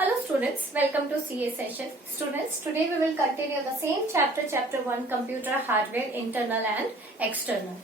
Hello students, welcome to CA session. Students, today we will continue the same chapter 1 computer hardware internal and external.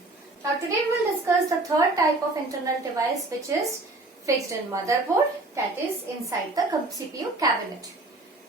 Now today we will discuss the third type of internal device which is fixed in motherboard, that is inside the CPU cabinet,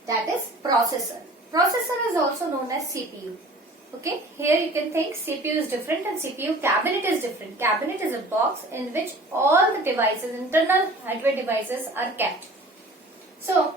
that is processor. Processor is also known as CPU. Okay, here you can think CPU is different and CPU cabinet is different. Cabinet is a box in which all the devices, internal hardware devices are kept. So,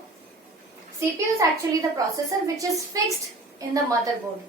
CPU is actually the processor which is fixed in the motherboard.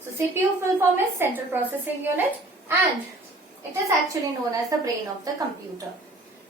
So, CPU full form is Central Processing Unit and it is actually known as the brain of the computer.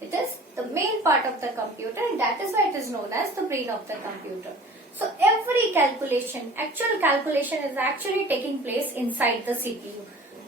It is the main part of the computer and that is why it is known as the brain of the computer. So, every calculation, actual calculation is actually taking place inside the CPU.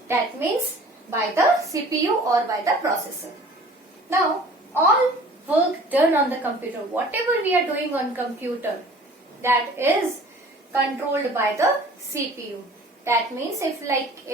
That means by the CPU or by the processor. Now, all work done on the computer, whatever we are doing on computer, that is controlled by the CPU. That means if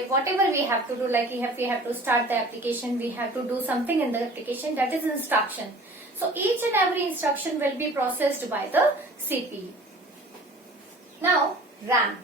whatever we have to do, like we have to start the application, we have to do something in the application, that is instruction. So each and every instruction will be processed by the CPU. Now RAM.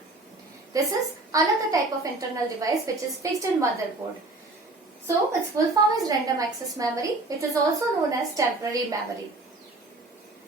This is another type of internal device which is fixed in motherboard. So, its full form is random access memory. It is also known as temporary memory.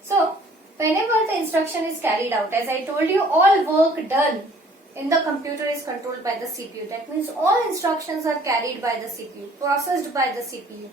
So, whenever the instruction is carried out, as I told you, all work done in the computer is controlled by the CPU. That means all instructions are carried by the CPU, processed by the CPU.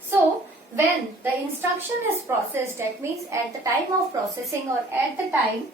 So, when the instruction is processed, that means at the time of processing or at the time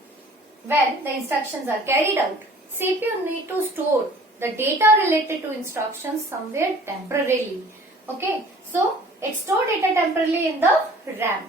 when the instructions are carried out, CPU need to store the data related to instructions somewhere temporarily. Okay, so it stores data temporarily in the RAM.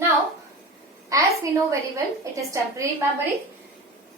Now, as we know very well, it is temporary memory.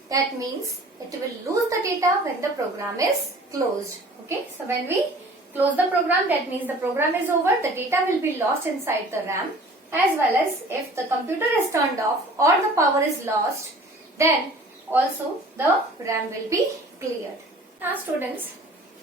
That means it will lose the data when the program is closed. Okay, so when we close the program, that means the program is over, the data will be lost inside the RAM, as well as if the computer is turned off or the power is lost, then also the RAM will be cleared. Now students,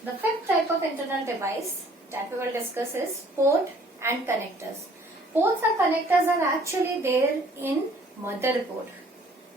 the fifth type of internal device that we will discuss is port and connectors. Ports and connectors are actually there in motherboard,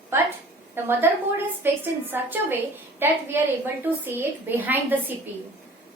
but the motherboard is fixed in such a way that we are able to see it behind the CPU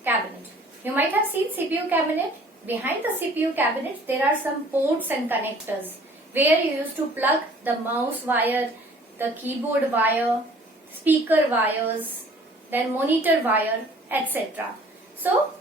cabinet. You might have seen CPU cabinet. Behind the CPU cabinet there are some ports and connectors where you used to plug the mouse wire, the keyboard wire, speaker wires, then monitor wire, etc. So,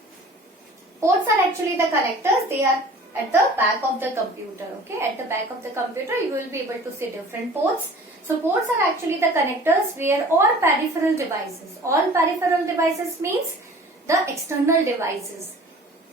ports are actually the connectors. They are at the back of the computer. Okay, at the back of the computer you will be able to see different ports. So, ports are actually the connectors where all peripheral devices. All peripheral devices means the external devices.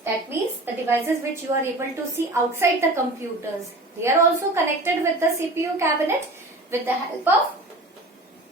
That means the devices which you are able to see outside the computers. They are also connected with the CPU cabinet with the help of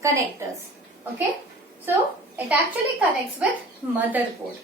connectors. Okay, so it actually connects with motherboard.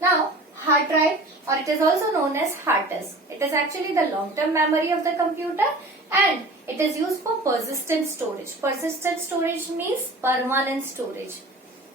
Now hard drive, or it is also known as hard disk. It is actually the long-term memory of the computer and it is used for persistent storage. Persistent storage means permanent storage.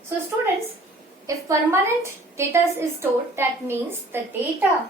So students, if permanent data is stored, that means the data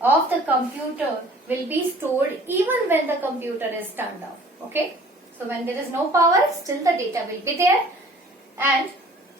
of the computer will be stored even when the computer is turned off. Okay, so when there is no power, still the data will be there. And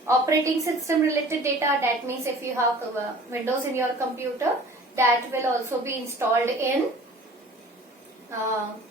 operating system related data, that means if you have Windows in your computer, that will also be installed in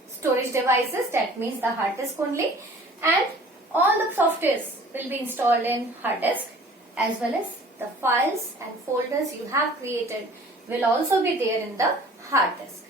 storage devices, that means the hard disk only, and all the softwares will be installed in hard disk, as well as the files and folders you have created will also be there in the hard disk.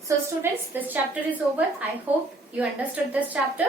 So students, this chapter is over. I hope you understood this chapter.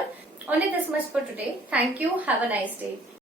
Only this much for today. Thank you. Have a nice day.